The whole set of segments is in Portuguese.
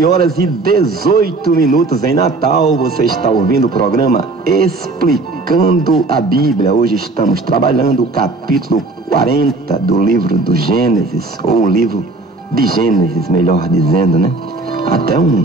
11h18 em Natal. Você está ouvindo o programa Explicando a Bíblia. Hoje estamos trabalhando o capítulo 40 do livro do Gênesis, ou o livro de Gênesis, melhor dizendo, né? Até um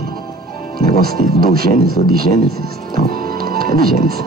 negócio do Gênesis ou de Gênesis, então, é de Gênesis.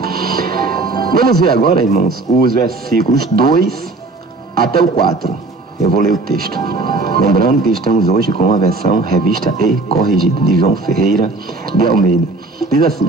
Vamos ver agora, irmãos, os versículos 2 até o 4. Eu vou ler o texto. Lembrando que estamos hoje com a versão revista e corrigida de João Ferreira de Almeida. Diz assim: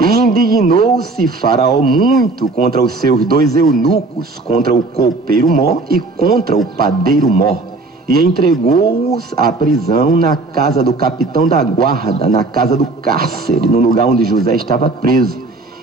E indignou-se Faraó muito contra os seus 2 eunucos, contra o copeiro Mor e contra o padeiro Mor, e entregou-os à prisão na casa do capitão da guarda, na casa do cárcere, no lugar onde José estava preso.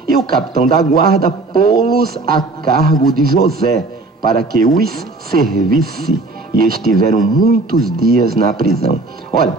E o capitão da guarda pô-los a cargo de José, para que os servisse, e estiveram muitos dias na prisão. Olha,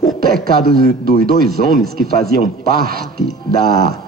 o pecado dos 2 homens que faziam parte da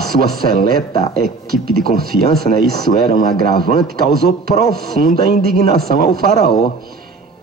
sua seleta equipe de confiança, né? Isso era um agravante, causou profunda indignação ao faraó.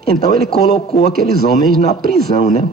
Então ele colocou aqueles homens na prisão, né?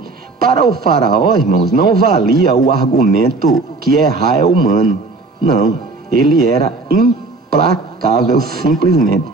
Para o faraó, irmãos, não valia o argumento que errar é humano. Não, ele era implacável simplesmente.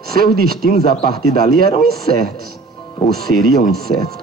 Seus destinos a partir dali eram incertos, ou seriam incertos.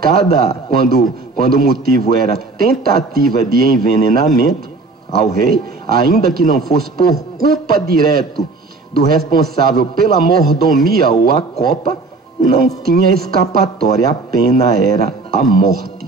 Quando o motivo era tentativa de envenenamento ao rei, ainda que não fosse por culpa direta do responsável pela mordomia ou a copa, não tinha escapatória, a pena era a morte.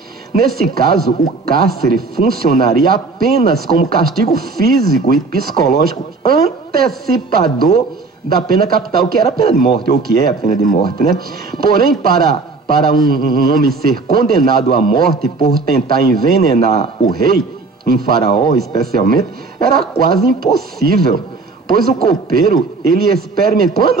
Nesse caso, o cárcere funcionaria apenas como castigo físico e psicológico antecipador da pena capital, que era a pena de morte, ou que é a pena de morte, né? Porém, para um homem ser condenado à morte por tentar envenenar o rei, um faraó especialmente, era quase impossível, pois o copeiro, ele experimenta, quando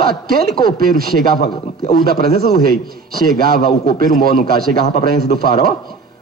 aquele copeiro chegava, ou da presença do rei, chegava, o copeiro Mor, no caso, chegava para a presença do faraó,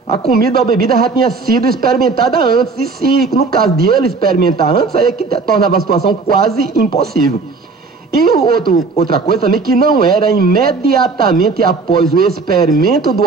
a comida ou a bebida já tinha sido experimentada antes, e se, no caso de ele experimentar antes, aí é que tornava a situação quase impossível. E outra coisa também, que não era imediatamente após o experimento do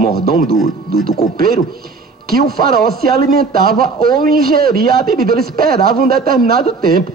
mordomo, do copeiro, que o faraó se alimentava ou ingeria a bebida. Ele esperava um determinado tempo.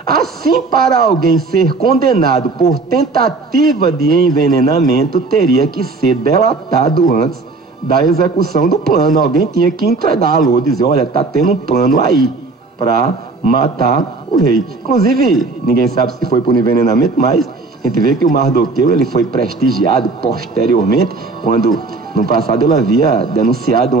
Assim, para alguém ser condenado por tentativa de envenenamento, teria que ser delatado antes da execução do plano. Alguém tinha que entregá-lo, ou dizer, olha, está tendo um plano aí para matar o rei. Inclusive, ninguém sabe se foi por envenenamento, mas a gente vê que o Mardoqueu, ele foi prestigiado posteriormente, quando no passado ele havia denunciado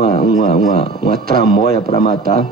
uma tramóia para matar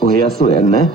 o rei Assuero, né?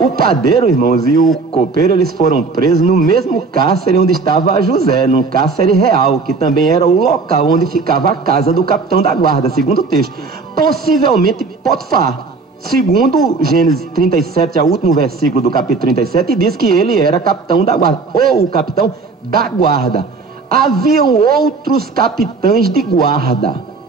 O padeiro, irmãos, e o copeiro, eles foram presos no mesmo cárcere onde estava José, num cárcere real, que também era o local onde ficava a casa do capitão da guarda, segundo o texto. Possivelmente Potifar. Segundo Gênesis 37, o último versículo do capítulo 37, diz que ele era capitão da guarda, ou o capitão da guarda. Haviam outros capitães de guarda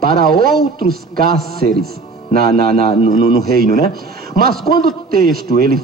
para outros cárceres no reino, né? Mas quando o texto ele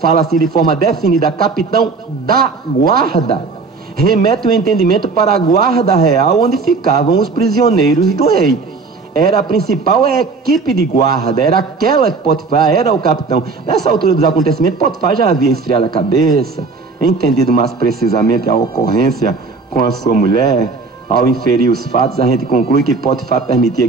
fala assim de forma definida, capitão da guarda, remete o entendimento para a guarda real, onde ficavam os prisioneiros do rei. Era a principal equipe de guarda, era aquela que Potifar era o capitão. Nessa altura dos acontecimentos, Potifar já havia esfriado a cabeça, entendido mais precisamente a ocorrência com a sua mulher. Ao inferir os fatos, a gente conclui que Potifar permitia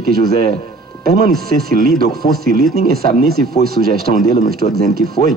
que José permanecesse líder, ou fosse líder. Ninguém sabe nem se foi sugestão dele, eu não estou dizendo que foi,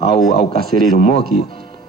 ao carcereiro Mor, que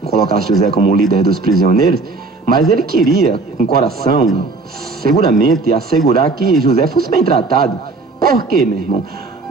colocasse José como líder dos prisioneiros. Mas ele queria, com coração, seguramente, assegurar que José fosse bem tratado. Por quê, meu irmão?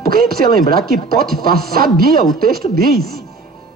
Porque a gente precisa lembrar que Potifar sabia, o texto diz,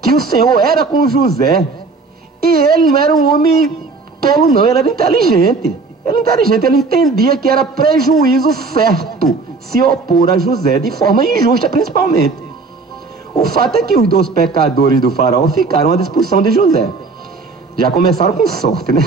que o Senhor era com José. E ele não era um homem tolo, não, ele era inteligente. Ele entendia que era prejuízo certo se opor a José, de forma injusta principalmente. O fato é que os 2 pecadores do faraó ficaram à disposição de José. Já começaram com sorte, né?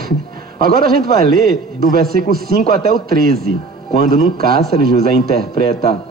Agora a gente vai ler do versículo 5 até o 13, quando no cárcere José interpreta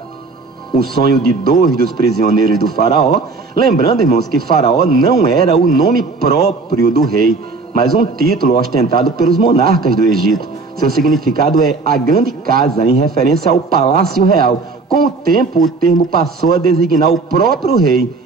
o sonho de 2 dos prisioneiros do faraó. Lembrando, irmãos, que faraó não era o nome próprio do rei, mas um título ostentado pelos monarcas do Egito. Seu significado é a grande casa, em referência ao palácio real. Com o tempo, o termo passou a designar o próprio rei.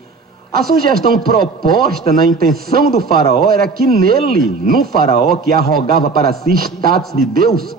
A sugestão proposta na intenção do faraó era que nele, no faraó que arrogava para si status de Deus,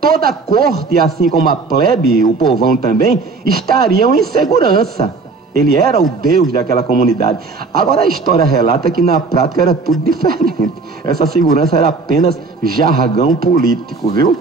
toda a corte, assim como a plebe, o povão também, estariam em segurança. Ele era o Deus daquela comunidade. Agora a história relata que na prática era tudo diferente. Essa segurança era apenas jargão político, viu?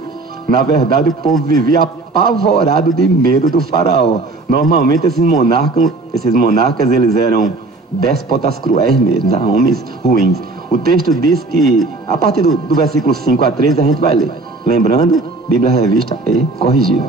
Na verdade, o povo vivia apavorado de medo do faraó. Normalmente esses monarcas eles eram déspotas cruéis mesmo, homens ruins. O texto diz que, a partir do versículo 5 a 13, a gente vai ler. Lembrando, Bíblia Revista e Corrigida.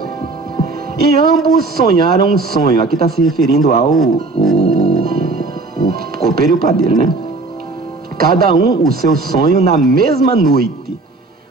E ambos sonharam um sonho. Aqui está se referindo ao copeiro e o padeiro, né? Cada um o seu sonho na mesma noite.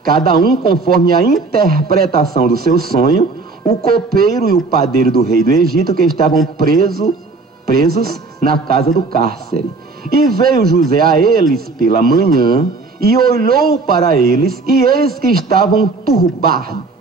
Cada um conforme a interpretação do seu sonho. O copeiro e o padeiro do rei do Egito, que estavam presos na casa do cárcere. E veio José a eles pela manhã, e olhou para eles, e eis que estavam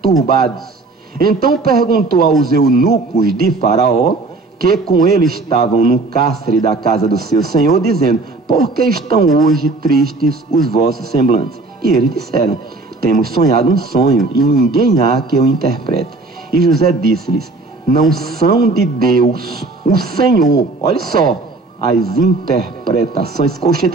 turbados. Então perguntou aos eunucos de Faraó, que com ele estavam no cárcere da casa do seu senhor, dizendo: por que estão hoje tristes os vossos semblantes? E eles disseram: temos sonhado um sonho, e ninguém há que o interprete. E José disse-lhes: não são de Deus, o Senhor. Olha só, as interpretações. Colchete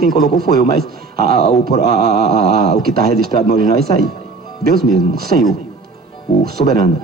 quem colocou foi eu, mas o que está registrado no original é isso aí. Deus mesmo, o Senhor, o soberano.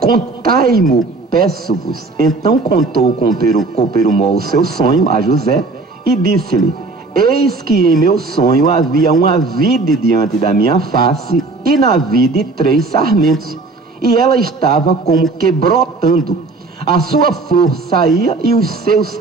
Contai-mo, peço-vos. Então contou o copeiro mó o seu sonho a José e disse-lhe: eis que em meu sonho havia uma vide diante da minha face, e na vide 3 sarmentos, e ela estava como que brotando. A sua flor saía e os seus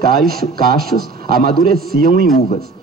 cachos amadureciam em uvas.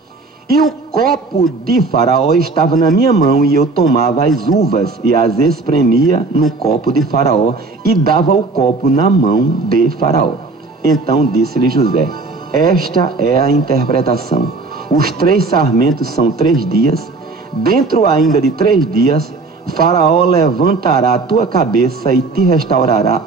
E o copo de Faraó estava na minha mão, e eu tomava as uvas e as espremia no copo de Faraó, e dava o copo na mão de Faraó. Então disse-lhe José: esta é a interpretação. Os 3 sarmentos são 3 dias. Dentro ainda de 3 dias, Faraó levantará a tua cabeça e te restaurará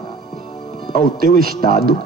ao teu estado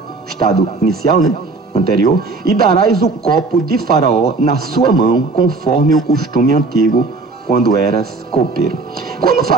inicial, né? Anterior, e darás o copo de Faraó na sua mão, conforme o costume antigo, quando eras copeiro.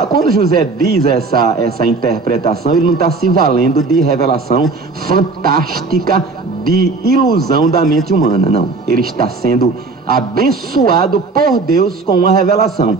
Quando José diz essa interpretação, ele não está se valendo de revelação fantástica, de ilusão da mente humana, não. Ele está sendo abençoado por Deus com uma revelação.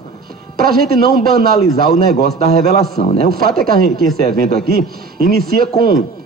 Para a gente não banalizar o negócio da revelação, né? O fato é que esse evento aqui inicia com...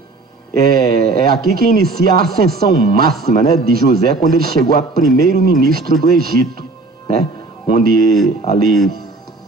É aqui que inicia a ascensão máxima, né, de José, quando ele chegou a primeiro-ministro do Egito, né? Onde ali,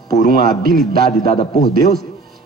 por uma habilidade dada por Deus,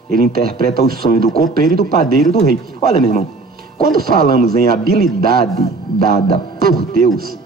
ele interpreta os sonhos do copeiro e do padeiro do rei. Olha, meu irmão, quando falamos em habilidade dada por Deus,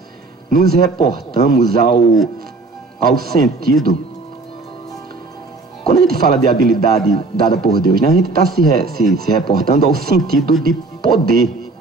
nos reportamos ao sentido... Quando a gente fala de habilidade dada por Deus, né, a gente está se reportando ao sentido de poder.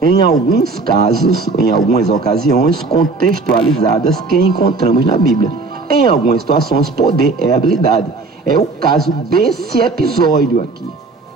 Em alguns casos, em algumas ocasiões contextualizadas que encontramos na Bíblia. Em algumas situações, poder é habilidade. É o caso desse episódio aqui.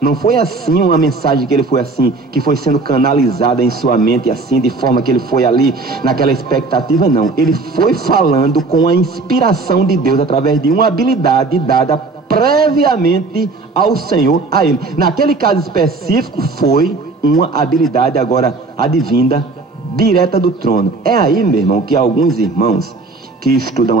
Não foi assim uma mensagem que foi sendo canalizada em sua mente assim, de forma que ele foi ali naquela expectativa, não. Ele foi falando com a inspiração de Deus através de uma habilidade dada previamente ao Senhor, a ele. Naquele caso específico foi uma habilidade agora advinda direta do trono. É aí, meu irmão, que alguns irmãos que estudam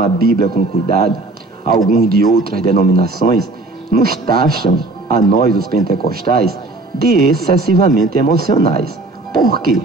a Bíblia com cuidado, alguns de outras denominações, nos taxam a nós, os pentecostais, de excessivamente emocionais. Por quê?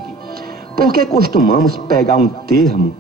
Porque costumamos pegar um termo,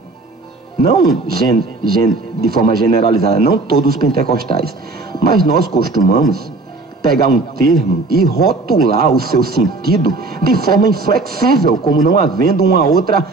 não de forma generalizada, não todos os pentecostais, mas nós costumamos pegar um termo e rotular o seu sentido de forma inflexível, como não havendo uma outra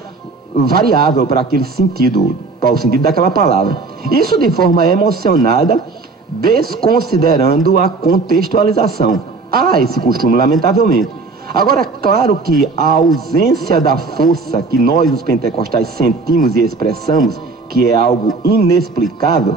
variável para aquele sentido, para o sentido daquela palavra. Isso de forma emocionada, desconsiderando a contextualização. Há esse costume, lamentavelmente. Agora, claro que a ausência da força que nós, os pentecostais, sentimos e expressamos, que é algo inexplicável,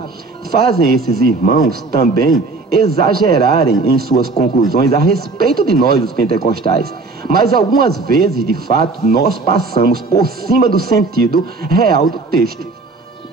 fazem esses irmãos também exagerarem em suas conclusões a respeito de nós, os pentecostais. Mas algumas vezes, de fato, nós passamos por cima do sentido real do texto.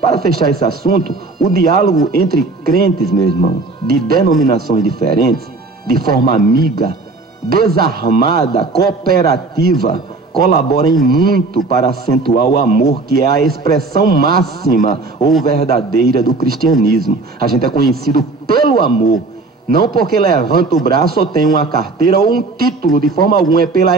Para fechar esse assunto, o diálogo entre crentes, meu irmão, de denominações diferentes, de forma amiga, desarmada, cooperativa, colabora em muito para acentuar o amor, que é a expressão máxima ou verdadeira do cristianismo. A gente é conhecido pelo amor, não porque levanta o braço ou tem uma carteira ou um título, de forma alguma, é pela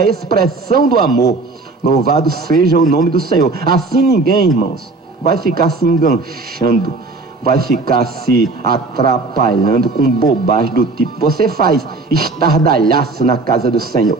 expressão do amor. Louvado seja o nome do Senhor. Assim ninguém, irmãos, vai ficar se enganchando, vai ficar se atrapalhando com bobagem do tipo: você faz estardalhaço na casa do Senhor,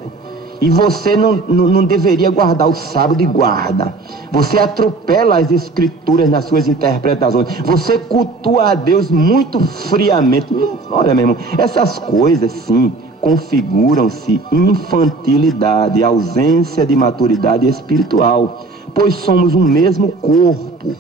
e você não deveria guardar o sábado, e guarda. Você atropela as escrituras nas suas interpretações. Você cultua a Deus muito friamente. Olha, meu irmão, essas coisas, sim, configuram-se infantilidade, ausência de maturidade espiritual, pois somos um mesmo corpo,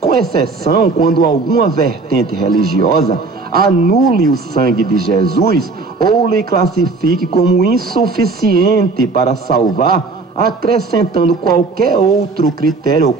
com exceção quando alguma vertente religiosa anule o sangue de Jesus ou lhe classifique como insuficiente para salvar, acrescentando qualquer outro critério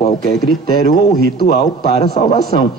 ou ritual para a salvação.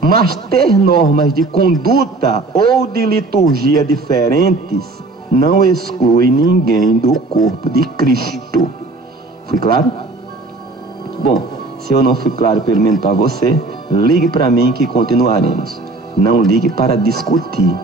Mas ter normas de conduta ou de liturgia diferentes não exclui ninguém do corpo de Cristo. Fui claro? Bom, se eu não fui claro pelo menos para você, ligue para mim que continuaremos. Não ligue para discutir,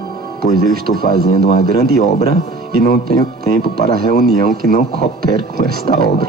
pois eu estou fazendo uma grande obra e não tenho tempo para reunião que não coopere com esta obra.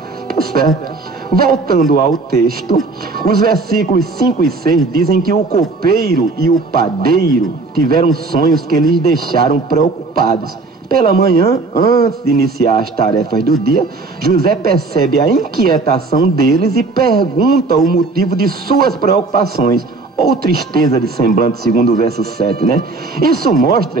Tá certo? Voltando ao texto, os versículos 5 e 6 dizem que o copeiro e o padeiro tiveram sonhos que lhes deixaram preocupados. Pela manhã, antes de iniciar as tarefas do dia, José percebe a inquietação deles e pergunta o motivo de suas preocupações, ou tristeza de semblante, segundo o verso 7, né? Isso mostra,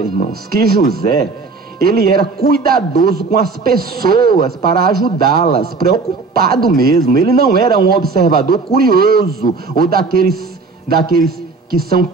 irmãos, que José, ele era cuidadoso com as pessoas para ajudá-las, preocupado mesmo. Ele não era um observador curioso, ou daqueles que são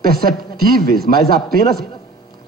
perceptíveis, mas apenas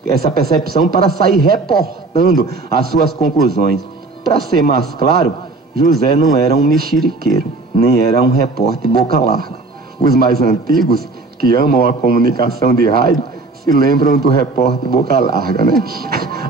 essa percepção para sair reportando as suas conclusões. Para ser mais claro, José não era um mexeriqueiro, nem era um repórter boca larga. Os mais antigos, que amam a comunicação de rádio, se lembram do repórter boca larga, né?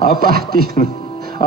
A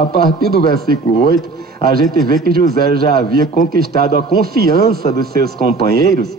partir do versículo 8, a gente vê que José já havia conquistado a confiança dos seus companheiros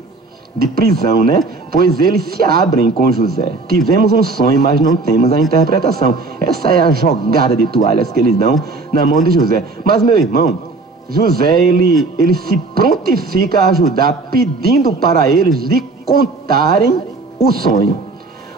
de prisão, né? Pois eles se abrem com José. Tivemos um sonho, mas não temos a interpretação. Essa é a jogada de toalhas que eles dão na mão de José. Mas, meu irmão, José, ele se prontifica a ajudar, pedindo para eles lhe contarem o sonho.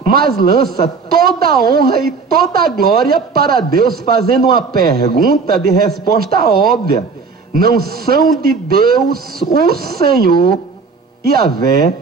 Mas lança toda a honra e toda a glória para Deus, fazendo uma pergunta de resposta óbvia. Não são de Deus, o Senhor, Yahvé,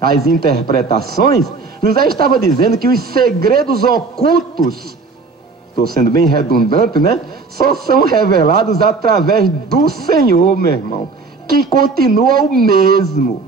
as interpretações? José estava dizendo que os segredos ocultos, estou sendo bem redundante, né? Só são revelados através do Senhor, meu irmão, que continua o mesmo.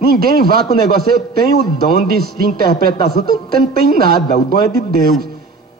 Ninguém vá com o negócio: eu tenho o dom de interpretação. Não tem nada, o dom é de Deus.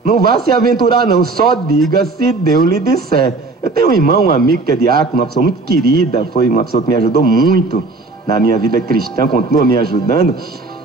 Não vá se aventurar não, só diga se Deus lhe disser. Eu tenho um irmão, um amigo que é diácono, uma pessoa muito querida, foi uma pessoa que me ajudou muito na minha vida cristã, continua me ajudando,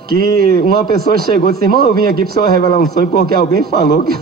que uma pessoa chegou e disse: irmão, eu vim aqui para o senhor revelar um sonho porque alguém falou que...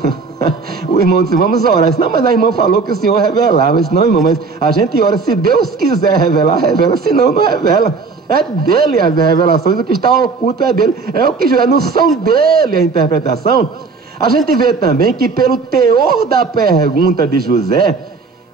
O irmão disse: vamos orar. Eu disse: não, mas a irmã falou que o senhor revelava. Eu disse: não, irmão, mas a gente ora, se Deus quiser revelar, revela, senão não revela. É dele as revelações, o que está oculto é dele. É o que José, não são dele a interpretação. A gente vê também que pelo teor da pergunta de José,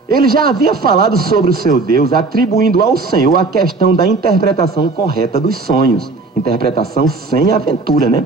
ele já havia falado sobre o seu Deus, atribuindo ao Senhor a questão da interpretação correta dos sonhos. Interpretação sem aventura, né?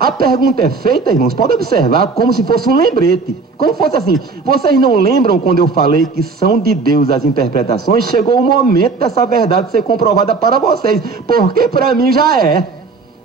A pergunta é feita, irmãos, pode observar, como se fosse um lembrete. Como fosse assim: vocês não lembram quando eu falei que são de Deus as interpretações? Chegou o momento dessa verdade ser comprovada para vocês, porque para mim já é.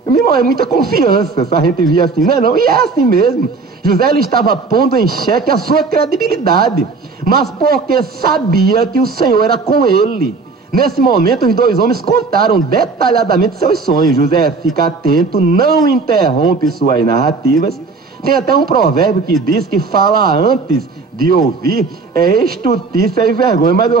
Meu irmão, é muita confiança se a gente via assim, não é não? E é assim mesmo. José, ele estava pondo em xeque a sua credibilidade, mas porque sabia que o Senhor era com ele. Nesse momento, os dois homens contaram detalhadamente seus sonhos. José fica atento, não interrompe suas narrativas. Tem até um provérbio que diz que falar antes de ouvir é estutícia e vergonha. Mas eu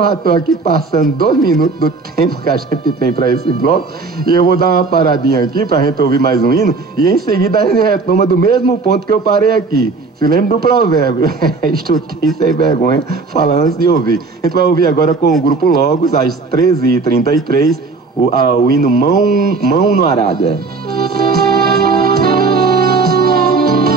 já estou aqui passando 2 minutos do tempo que a gente tem para esse bloco, e eu vou dar uma paradinha aqui para a gente ouvir mais um hino, e em seguida a gente retoma do mesmo ponto que eu parei aqui. Se lembra do provérbio, estutícia e vergonha, falar antes de ouvir. A gente vai ouvir agora com o Grupo Logos, às 13h33, o hino Mão no Arado.